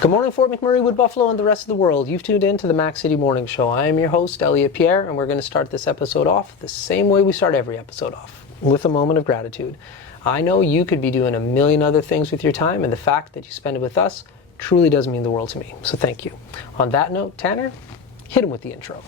Good morning, Fort McMurray, Wood Buffalo, and the rest of the world. You've tuned in to the Mac City Morning Show. I am your host, Elliot Pierre, and we're going to start this episode off the same way we start every episode off, with a moment of gratitude. I know you could be doing a million other things with your time, and the fact that you spend it with us truly does mean the world to me. So thank you. On that note, Tanner, hit him with the intro.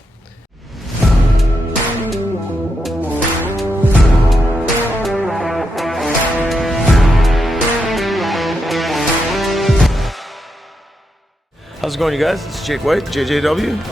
How's it going, you guys? It's Jake White, JJW,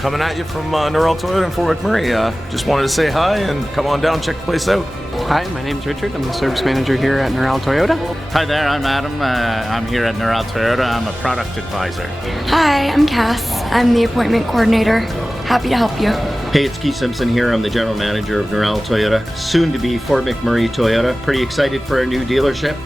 coming at you from Norrell Toyota in Fort McMurray. Just wanted to say hi and come on down, check the place out. Hi, my name's Richard. I'm the service manager here at Norrell Toyota. Hi there, I'm Adam. I'm here at Norrell Toyota. I'm a product advisor. Hi, I'm Cass. I'm the appointment coordinator. Happy to help you. Hey, it's Keith Simpson here. I'm the general manager of Norrell Toyota, soon to be Fort McMurray Toyota. Pretty excited for our new dealership.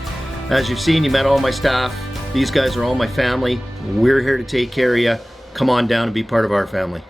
As you've seen, you met all my staff. These guys are all my family. We're here to take care of you. Come on down and be part of our family.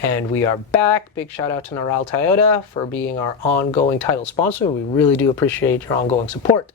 And we are back. Big shout out to Norrell Toyota for being our ongoing title sponsor. We really do appreciate your ongoing support.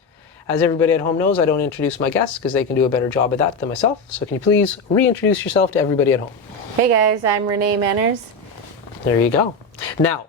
As everybody at home knows, I don't introduce my guests because they can do a better job at that than myself. So can you please reintroduce yourself to everybody at home? Hey guys, I'm Rene Manners. There you go. Now,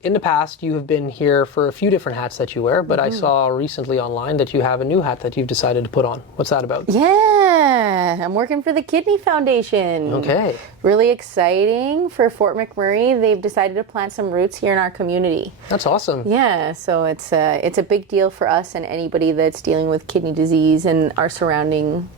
in the past, you have been here for a few different hats that you wear, but I saw recently online that you have a new hat that you've decided to put on. What's that about? Yeah, I'm working for the Kidney Foundation. Okay. Really exciting for Fort McMurray. They've decided to plant some roots here in our community. That's awesome. Yeah, so it's a big deal for us and anybody that's dealing with kidney disease and our surrounding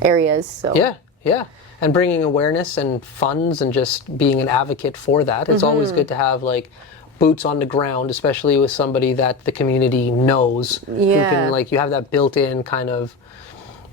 areas. So Yeah. And bringing awareness and funds and just being an advocate for that. It's always good to have like boots on the ground, especially with somebody that the community knows. Yeah. Who can, like, you have that built-in kind of,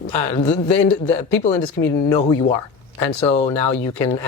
the people in this community know who you are. And so now you can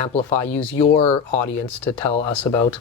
use your audience to tell us about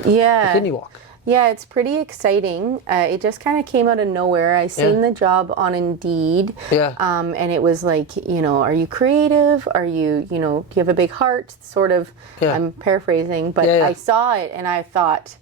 the Kidney Walk. Yeah, it's pretty exciting. It just kind of came out of nowhere. I seen the job on Indeed. Yeah. And it was like, are you creative? Are you, do you have a big heart? Sort of, I'm paraphrasing, but I saw it and I thought,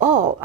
oh,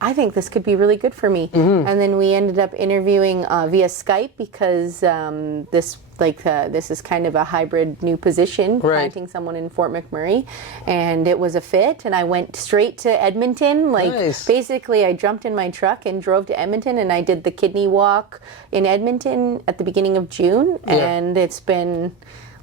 I think this could be really good for me. And then we ended up interviewing via Skype because this is kind of a hybrid new position, planting someone in Fort McMurray, and it was a fit. And I went straight to Edmonton. Basically, I jumped in my truck and drove to Edmonton, and I did the Kidney Walk in Edmonton at the beginning of June, and it's been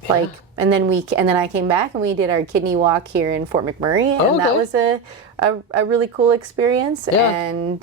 and then I came back and we did our Kidney Walk here in Fort McMurray, and that was a really cool experience. And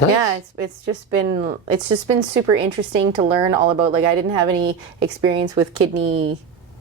Nice. it's just been super interesting to learn all about. Like, I didn't have any experience with kidney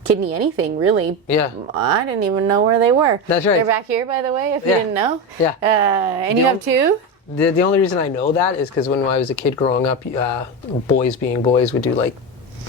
anything really. Yeah. I didn't even know where they were. That's right. They're back here, by the way, if you didn't know. Yeah. And you have two? The only reason I know that is because when I was a kid growing up, boys being boys would do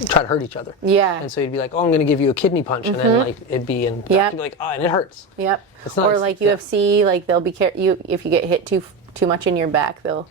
try to hurt each other. Yeah. And so you'd be like, oh, I'm going to give you a kidney punch. And then it'd be in, you'd be like, oh, and it hurts. Yep. It's nice. Or like UFC, they'll be if you get hit too much in your back, they'll,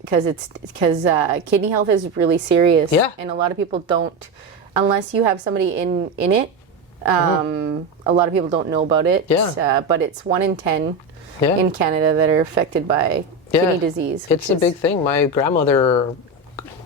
because kidney health is really serious. Yeah. And a lot of people don't, unless you have somebody in it, a lot of people don't know about it. Yeah. But it's 1 in 10 in Canada that are affected by kidney disease. It's a big thing. My grandmother,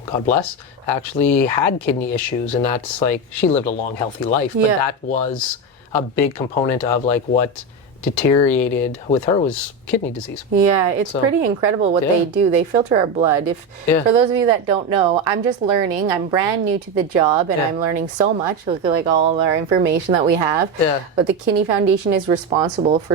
God bless, actually had kidney issues, and that's she lived a long, healthy life, but that was a big component of what deteriorated with her was kidney disease. Yeah, it's pretty incredible what they do. They filter our blood. For those of you that don't know, I'm just learning. I'm brand new to the job, and I'm learning so much. Look at all our information that we have. Yeah. But the Kidney Foundation is responsible for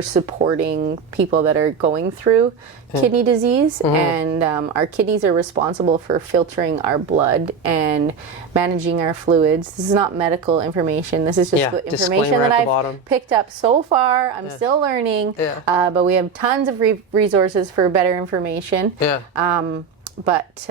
supporting people that are going through kidney disease, and our kidneys are responsible for filtering our blood and managing our fluids. This is not medical information. This is just the information that I've picked up so far. I'm still learning, but we have tons of resources for better information. But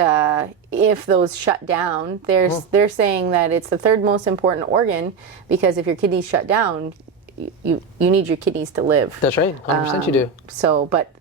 if those shut down, they're saying that it's the third most important organ, because if your kidneys shut down, you need your kidneys to live. That's right, 100% you do. But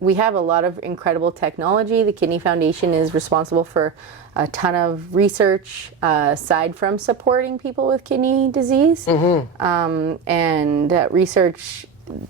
we have a lot of incredible technology. The Kidney Foundation is responsible for a ton of research aside from supporting people with kidney disease, and research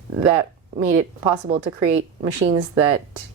that made it possible to create machines that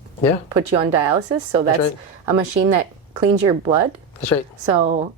put you on dialysis. So that's a machine that cleans your blood That's right. So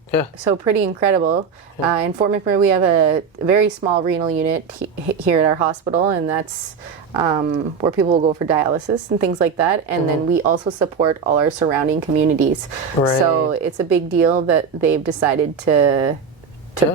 pretty incredible. In Fort McMurray, we have a very small renal unit here at our hospital, and that's where people will go for dialysis and things like that. And then we also support all our surrounding communities. Right. So it's a big deal that they've decided to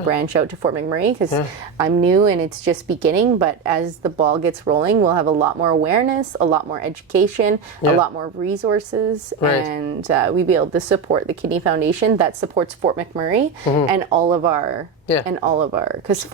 branch out to Fort McMurray, because I'm new and it's just beginning, but as the ball gets rolling, we'll have a lot more awareness, a lot more education, a lot more resources, and we'll be able to support the Kidney Foundation that supports Fort McMurray and all of our, because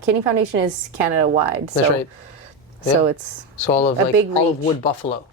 Kidney Foundation is Canada-wide. That's right. So it's all of big all of reach. Wood Buffalo.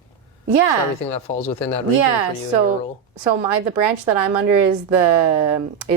Yeah. So everything that falls within that region for you and your role. So the branch that I'm under is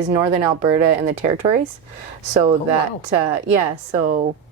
Northern Alberta and the Territories. So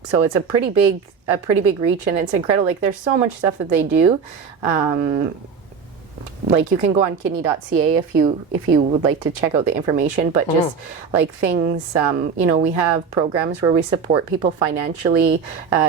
so it's a pretty big reach, and it's incredible. Like, there's so much stuff that they do. Like, you can go on kidney.ca if you would like to check out the information, but just like things, we have programs where we support people financially,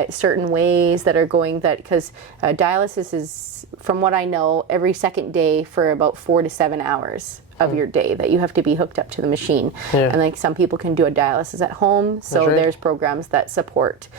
certain ways that are going, that because dialysis is, from what I know, every second day for about 4 to 7 hours of your day that you have to be hooked up to the machine. And like, some people can do a dialysis at home, so there's programs that support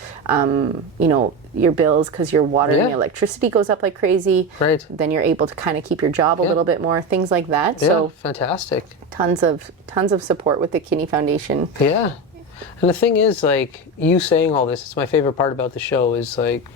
your bills, because your water and your electricity goes up like crazy. Then you're able to kind of keep your job a little bit more, things like that. So fantastic. Tons of support with the Kidney Foundation. And the thing is, like, you saying all this, it's my favorite part about the show, is like,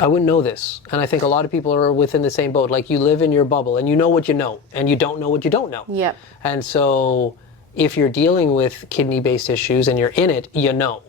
I wouldn't know this. And I think a lot of people are within the same boat. Like, you live in your bubble and you know what you know, and you don't know what you don't know. And so if you're dealing with kidney-based issues and you're in it, you know.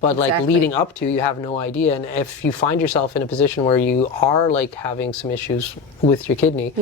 But like, leading up to, you have no idea. And if you find yourself in a position where you are like having some issues with your kidney,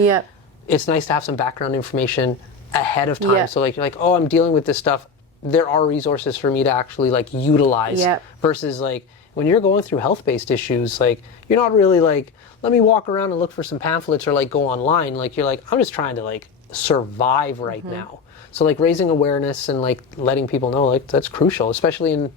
it's nice to have some background information ahead of time. So like, you're like, oh, I'm dealing with this stuff. There are resources for me to actually like utilize, versus like, when you're going through health-based issues, like, you're not really like, let me walk around and look for some pamphlets or like go online. Like, you're like, I'm just trying to like survive right now. So like, raising awareness and like letting people know, like, that's crucial, especially in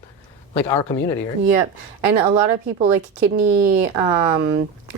like our community, right? And a lot of people, like, kidney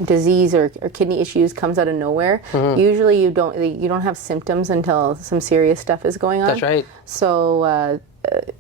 disease or kidney issues comes out of nowhere. Usually you don't have symptoms until some serious stuff is going on. That's right. So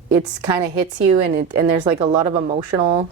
it's kind of hits you, and there's like a lot of emotional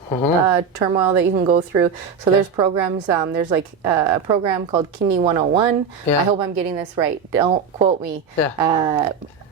turmoil that you can go through. So there's programs, there's like a program called Kidney 101. I hope I'm getting this right, don't quote me.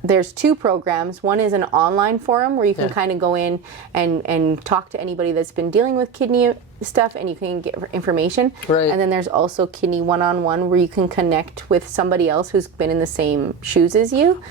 There's 2 programs. One is an online forum where you can kind of go in and talk to anybody that's been dealing with kidney stuff, and you can get information. And then there's also Kidney 1-on-1, where you can connect with somebody else who's been in the same shoes as you.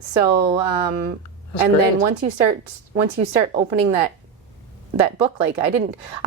So and great. Then once you start opening that book, like, I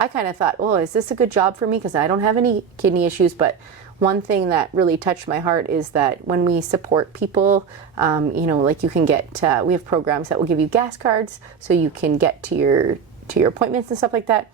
kind of thought, oh, is this a good job for me, because I don't have any kidney issues? But one thing that really touched my heart is that when we support people, like, you can get, we have programs that will give you gas cards so you can get to your appointments and stuff like that.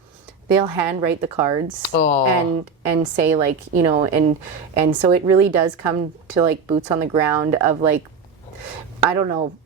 They'll handwrite the cards and say, like, and so it really does come to like boots on the ground of, like, I don't know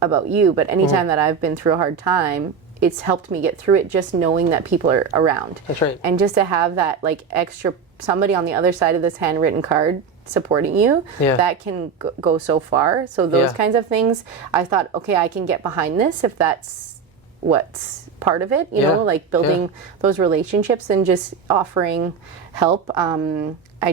about you, but anytime that I've been through a hard time, it's helped me get through it, just knowing that people are around. That's right. And just to have that like extra somebody on the other side of this handwritten card supporting you, that can go so far. So those kinds of things, I thought, okay, I can get behind this if that's what's part of it, like building those relationships and just offering help. I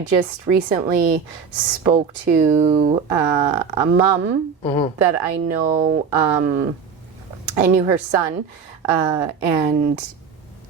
just recently spoke to a mom that I know. I knew her son, and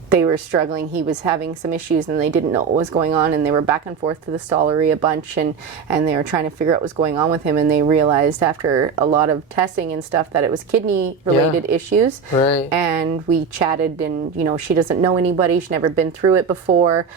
they were struggling. He was having some issues and they didn't know what was going on, and they were back and forth to the stollery a bunch, and they were trying to figure out what was going on with him, and they realized after a lot of testing and stuff that it was kidney related issues. And we chatted, and she doesn't know anybody, she's never been through it before.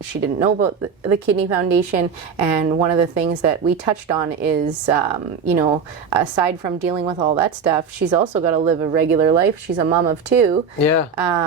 She didn't know about the Kidney Foundation, and one of the things that we touched on is aside from dealing with all that stuff, she's also got to live a regular life. She's a mom of 2.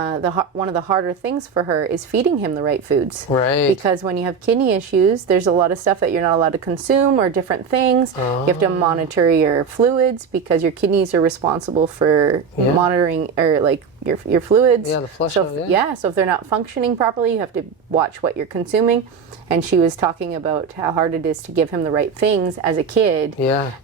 One of the harder things for her is feeding him the right foods. Because when you have kidney issues, there's a lot of stuff that you're not allowed to consume, or different things. You have to monitor your fluids, because your kidneys are responsible for monitoring, or like your fluids. Yeah, the flush so out, yeah. So if they're not functioning properly, you have to watch what you're consuming. And she was talking about how hard it is to give him the right things as a kid. Yeah.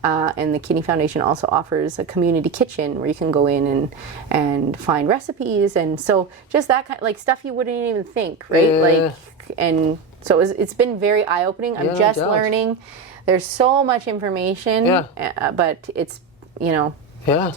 And the Kidney Foundation also offers a community kitchen where you can go in and find recipes, and so just that kind of, like, stuff you wouldn't even think, right? Yeah. Like, and so it's been very eye-opening. I'm just learning. There's so much information, but it's, Yeah,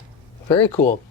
very cool.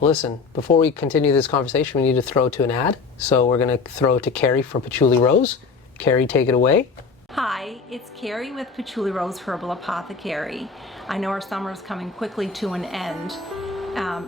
Well, listen, before we continue this conversation, we need to throw to an ad. So we're going to throw to Carrie from Patchouli Rose. Carrie, take it away. Hi, it's Carrie with Patchouli Rose Herbal Apothecary. I know our summer is coming quickly to an end.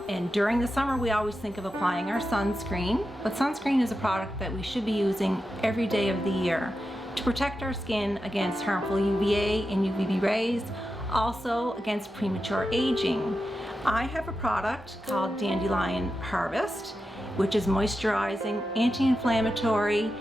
And during the summer, we always think of applying our sunscreen, but sunscreen is a product that we should be using every day of the year to protect our skin against harmful UVA and UVB rays, also against premature aging. I have a product called Dandelion Harvest, which is moisturizing, anti-inflammatory,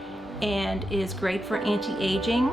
and is great for anti-aging.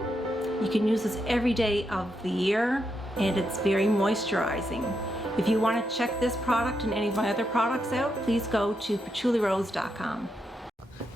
You can use this every day of the year, and it's very moisturizing. If you want to check this product and any of my other products out, please go to patchoulirose.com.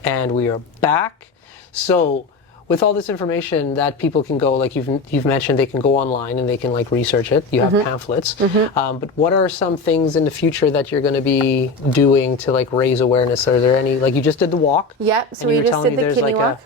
And we are back. So with all this information that people can go, like you've mentioned, they can go online and they can like research it. You have pamphlets. But what are some things in the future that you're going to be doing to like raise awareness? Are there any, like you just did the walk? Yep. So we just did the kidney walk.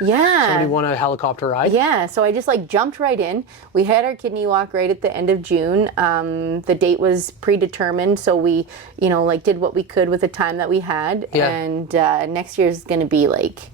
Yeah. Somebody won a helicopter ride? Yeah, so I just like jumped right in. We had our kidney walk right at the end of June. The date was predetermined, so we, like did what we could with the time that we had. Yeah. And next year is going to be like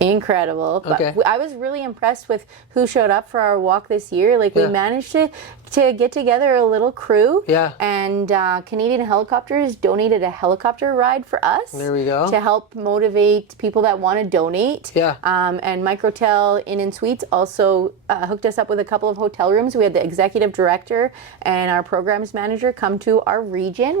incredible. But I was really impressed with who showed up for our walk this year. Like we managed to get together a little crew. Yeah. And Canadian Helicopters donated a helicopter ride for us. There we go. To help motivate people that want to donate. Yeah. And Microtel Inn and Suites also hooked us up with a couple of hotel rooms. We had the executive director and our programs manager come to our region,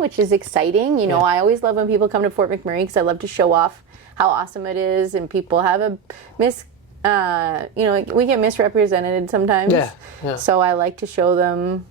which is exciting. I always love when people come to Fort McMurray because I love to show off how awesome it is, and people have a we get misrepresented sometimes. Yeah. So I like to show them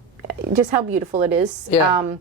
just how beautiful it is. Yeah.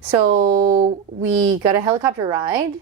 So we got a helicopter ride,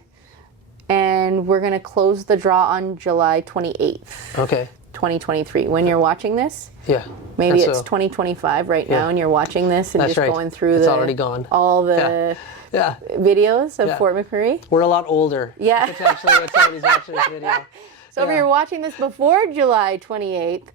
and we're going to close the draw on July 28th. Okay. 2023. When you're watching this, maybe And it's so, 2025 right now, and you're watching this and That's just right. going through It's already gone. all the videos of Fort McMurray. We're a lot older. Yeah. Potentially when somebody's watching this video. So if you're watching this before July 28th,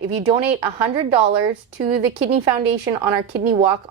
if you donate $100 to the Kidney Foundation on our kidney walk,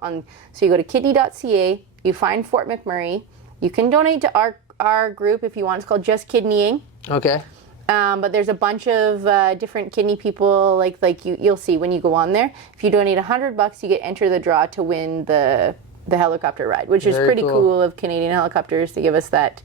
so you go to kidney.ca, you find Fort McMurray, you can donate to our group if you want. It's called Just Kidneying. Okay. But there's a bunch of different kidney people, like you'll see when you go on there. If you donate $100, you get enter the draw to win the helicopter ride, which is pretty cool of Canadian Helicopters to give us that.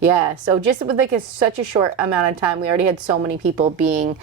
Yeah. So just with such a short amount of time, we already had so many people being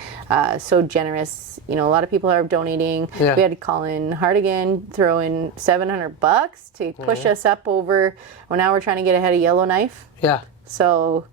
so generous. A lot of people are donating. Yeah. We had Colin Hardigan throw in $700 to push us up over. Well, now we're trying to get ahead of Yellowknife. Yeah. So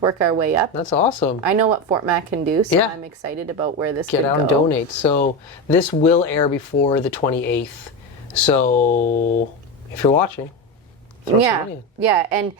work our way up. That's awesome. I know what Fort Mac can do, so I'm excited about where this could go. Get out and donate. So this will air before the 28th. So if you're watching, throw some money in. Yeah, and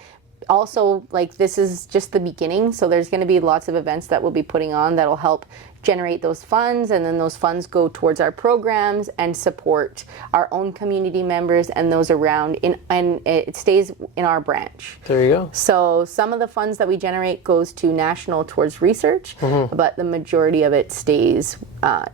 also, like, this is just the beginning, so there's going to be lots of events that we'll be putting on that'll help generate those funds, and then those funds go towards our programs and support our own community members and those around, and it stays in our branch. There you go. So some of the funds that we generate goes to national towards research, but the majority of it stays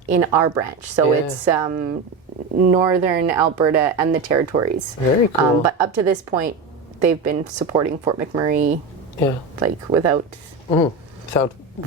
in our branch. So it's Northern Alberta and the territories. Very cool. But up to this point, they've been supporting Fort McMurray, like without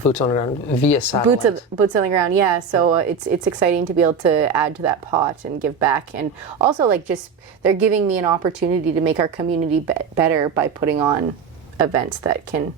boots on the ground via satellite. Boots on the ground. Yeah. So it's exciting to be able to add to that pot and give back, and also like just they're giving me an opportunity to make our community better by putting on events that can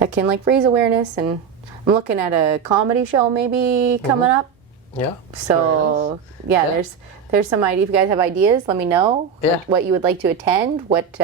like raise awareness. And I'm looking at a comedy show maybe coming up. Yeah. So there's some idea. If you guys have ideas, let me know what you would like to attend, what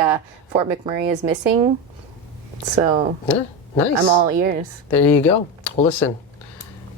Fort McMurray is missing. So nice. I'm all ears. There you go. Well, listen,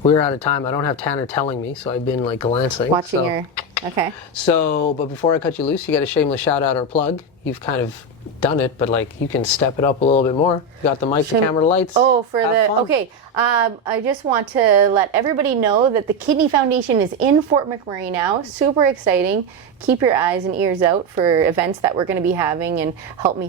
we're out of time. I don't have Tanner telling me, so I've been like glancing. Watching your Okay. So, but before I cut you loose, you got a shameless shout out or plug. You've kind of done it, but like you can step it up a little bit more. You got the mic, the camera, the lights. Oh, for Have the fun. okay. I just want to let everybody know that the Kidney Foundation is in Fort McMurray now. Super exciting. Keep your eyes and ears out for events that we're going to be having, and help me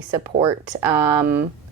support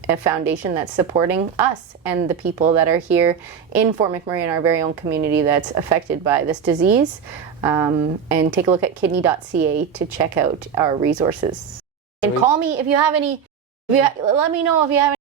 a foundation that's supporting us and the people that are here in Fort McMurray in our very own community that's affected by this disease. And take a look at kidney.ca to check out our resources. And call me if you have any. Let me know if you have any.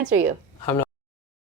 Answer you. I'm not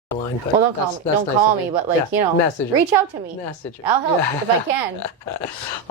online, but Well, don't call me. Don't nice call of me, you. but like message her. reach out to me. Message her. I'll help if I can.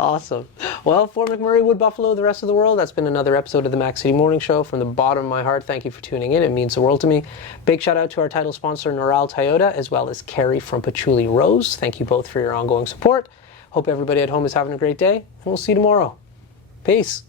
Awesome. Well, Fort McMurray, Wood Buffalo, the rest of the world, that's been another episode of the Mac City Morning Show. From the bottom of my heart, thank you for tuning in. It means the world to me. Big shout out to our title sponsor, Noral Toyota, as well as Carrie from Patchouli Rose. Thank you both for your ongoing support. Hope everybody at home is having a great day, and we'll see you tomorrow. Peace.